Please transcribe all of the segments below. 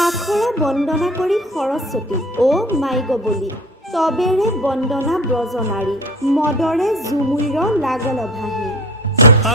আখৰা বন্দনা কৰি সৰস্বতী অ মাই গবলি তবেৰে বন্দনা ব্ৰজনাৰী মদৰে জুমুইৰ লাগল ভাহি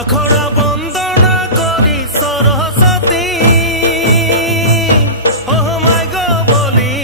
আখৰা বন্দনা কৰি সৰস্বতী অ মাই গবলি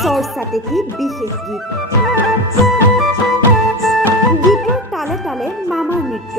সৰস্বতী কি বিশেষ গীত গীতৰ তালে তালে মামাৰ নৃত্য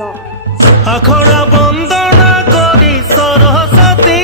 আখৰা বন্দনা কৰি সৰস্বতী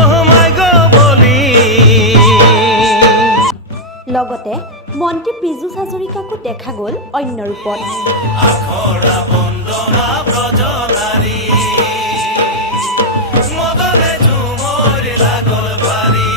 অ মাই গবলি লগতে মন্ত্ৰী পীযুষ হাজৰিকাকো দেখা গ'ল অন্য ৰূপত আখৰা বন্দনা ব্ৰজনাৰী মদৰে ঝুমুৰ লাগল বাৰী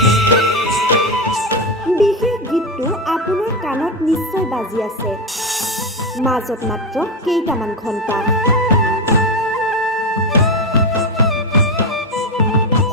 বিশেষ গীতটো আপোনাৰ কাণত নিশ্চয় বাজি আছে মাজত মাত্ৰ কেইটামান ঘণ্টা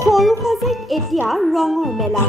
সৰু সজাইত এতিয়া ৰঙৰ মেলা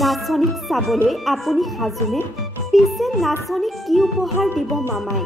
নাচনীক চাবলৈ আপুনি সাজুনে পিছে নাচনীক কি উপহাৰ দিব মামাই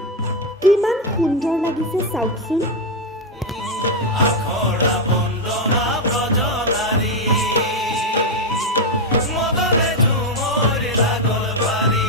কিমান সুন্দৰ লাগিছে চাওকচোন আখৰা বন্দনা ব্ৰজনাৰী মদৰে ঝুমুৰ লাগল বাৰী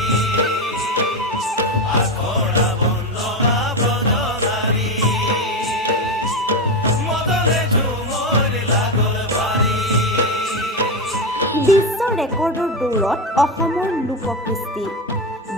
আখৰা বন্দনা ব্ৰজনাৰী মদৰে ঝুমুৰ লাগল বাৰী বিশ্ব ৰেকৰ্ডৰ দৌৰত অসমৰ লোককৃষ্টি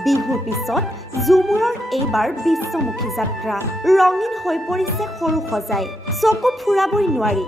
বিহুৰ পিছত ঝুমুৰৰ এইবাৰ বিশ্বমুখী যাত্ৰা ৰঙীন হৈ পৰিছে সৰু সজাই চকু ফুৰাবই নোৱাৰি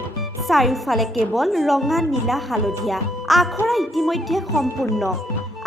চাৰিওফালে কেৱল ৰঙা নীলা হালধীয়া আখৰা ইতিমধ্যে সম্পূৰ্ণ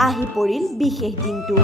আহি পৰিল বিশেষ দিনটো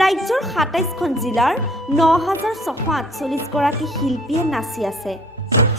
ৰাজ্যৰ ২৭খন জিলাৰ ৯,৬৪৮ গৰাকী শিল্পীয়ে নাচি আছে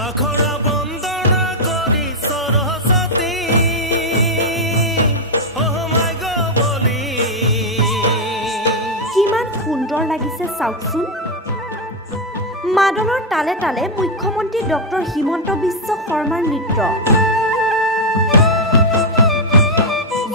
আখৰা বন্দনা কৰি সৰস্বতী অ মাই গবলি কিমান সুন্দৰ লাগিছে চাওকচোন মাদলৰ তালে তালে মুখ্যমন্ত্ৰী ডক্টৰ হিমন্ত বিশ্ব শৰ্মাৰ নৃত্য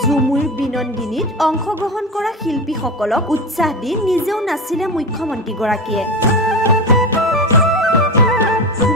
ঝুমুৰ বিনন্দিনীত অংশগ্ৰহণ কৰা শিল্পীসকলক উৎসাহ দি নিজেও নাচিলে মুখ্যমন্ত্ৰীগৰাকীয়ে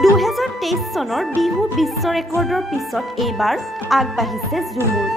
২০২৩ চনৰ বিহু বিশ্ব ৰেকৰ্ডৰ পিছত এইবাৰ আগবাঢ়িছে ঝুমুৰ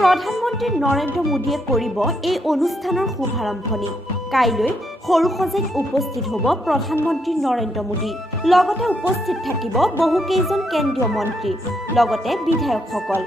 প্ৰধানমন্ত্ৰী নৰেন্দ্ৰ মোদীয়ে কৰিব এই অনুষ্ঠানৰ শুভাৰম্ভণি কাইলৈ সৰু সজাইত উপস্থিত হ'ব প্ৰধানমন্ত্ৰী নৰেন্দ্ৰ মোদী লগতে উপস্থিত থাকিব বহুকেইজন কেন্দ্ৰীয় মন্ত্ৰী লগতে বিধায়কসকল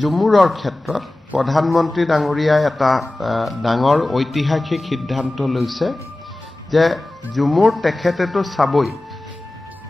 ঝুমুৰৰ ক্ষেত্ৰত প্ৰধানমন্ত্ৰী ডাঙৰীয়াই এটা ডাঙৰ ঐতিহাসিক সিদ্ধান্ত লৈছে যে ঝুমুৰ তেখেতেতো চাবই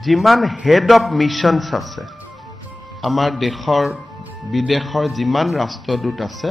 যিমান হেড অফ মিছনছ আছে আমাৰ দেশৰ বিদেশৰ যিমান ৰাষ্ট্ৰদূত আছে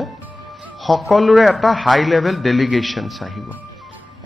সকলোৰে এটা হাই লেভেল ডেলিগেশ্যনছ আহিব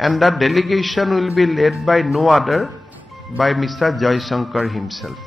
and the delegation will be led by no other by mister Jaishankar himself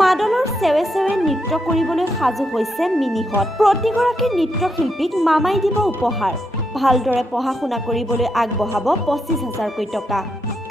মাদলৰ চেৱে চেৱে নৃত্য কৰিবলৈ সাজু হৈছে মিনিহত প্ৰতিগৰাকী নৃত্যশিল্পীক মামাই দিব উপহাৰ ভালদৰে পঢ়া শুনা কৰিবলৈ আগবঢ়াব ২৫,০০০কৈ টকা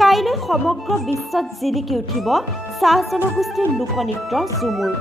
কাইলৈ সমগ্ৰ বিশ্বত জিলিকি উঠিব চাহ জনগোষ্ঠীৰ লোকনৃত্য ঝুমুৰ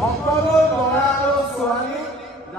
সকলো ল'ৰা আৰু ছোৱালী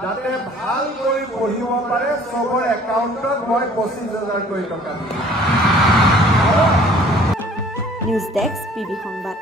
যাতে ভালকৈ পঢ়িব পাৰে চবৰ একাউণ্টত মই ২৫,০০০কৈ টকা দিম নিউজ ডেস্ক পিবি সংবাদ